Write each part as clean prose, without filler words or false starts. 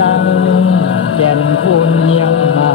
ตั้งแก่นคูนเยี่ยงมา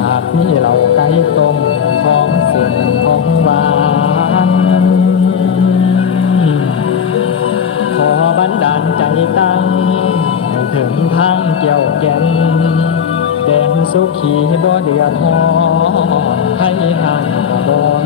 หากมีเหล่าไก่ต้มของเส้นของหวานขอบันดาลใจตั้งให้ถึงทางเกี่ยวแก่นแดนสุขีบ่เดือดร้อนให้ห่างกระบอน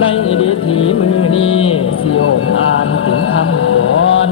ในดีทีมือนี้สิโอมอ่านถึงคำก่อน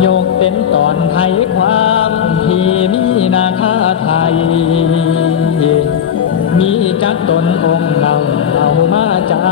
โยกเป็นตอนไทยความที่มีนาคาไทยมีจักตนองค์เราเอามาจา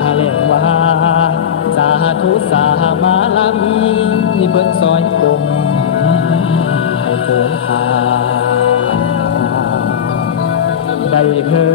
ทะเลว่าสาธุสามาลามีเพิ่นซอยกลมให้เพิ่นพาได้เพิ่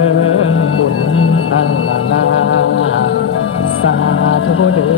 นบุญนั่นละนาสาธุเด้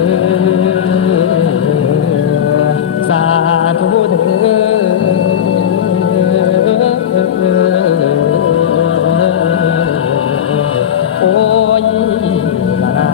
อสาธุเด้อโอ้ยละนา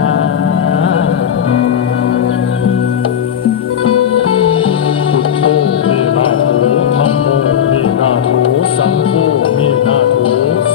พุทโธมีนาโถธัมโมมีนาโถสังโฆมีนาโถ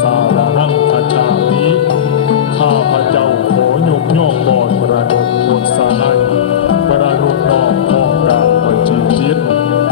สารนังคัจฉามิข้าพเจ้าขอยกย่องบอนประดมทศนัยประนุนอมของการปฏิจิต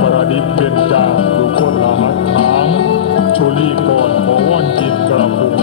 ประดิษฐ์เป็นจางอยู่คนละหัตถางชุลีก่อนขอว่อนกินกระพุง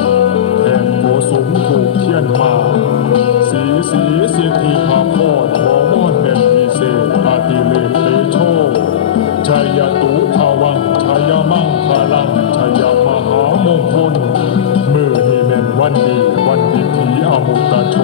แทนโกสุมถูกเทียนมาสีสิทธิภาพอดขอว่อนเป็นพิเศษอาติเลเตโชชัยตุภาวังชัยมังคลังชัยมหามงคลมือนี่แม่นวันดีวันดีผีอมุตตะโช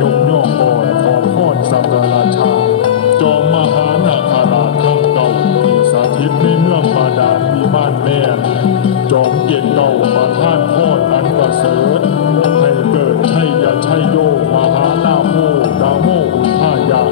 ยกย่องอ่อนขอพรสังฆราชาจอมมหานาคราชทั้งเก่าที่สถิตในเมืองบาดาลวิมานแม่นจอมเกียรติเก่าประทานพรอันประเสริฐให้เกิดชัยยะชัยโยมหาลาโภดาโมอุทายะ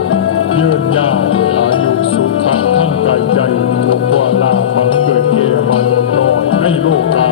ยืนยาวด้วยอายุสุขะทั้งกายใจทุกตัวลาบังเกิดแก่มนุษย์น้อยในโลกา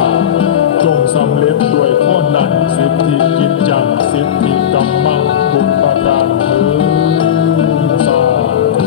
จงสำเร็จด้วยข้อนั้นสิทธิกิจจังสิทธิกัมมังทุกประการเถิดสาธุ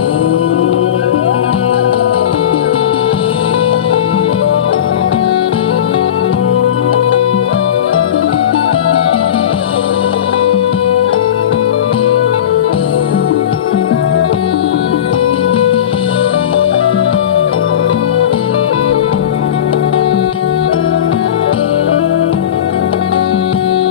ข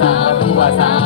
สาธุสา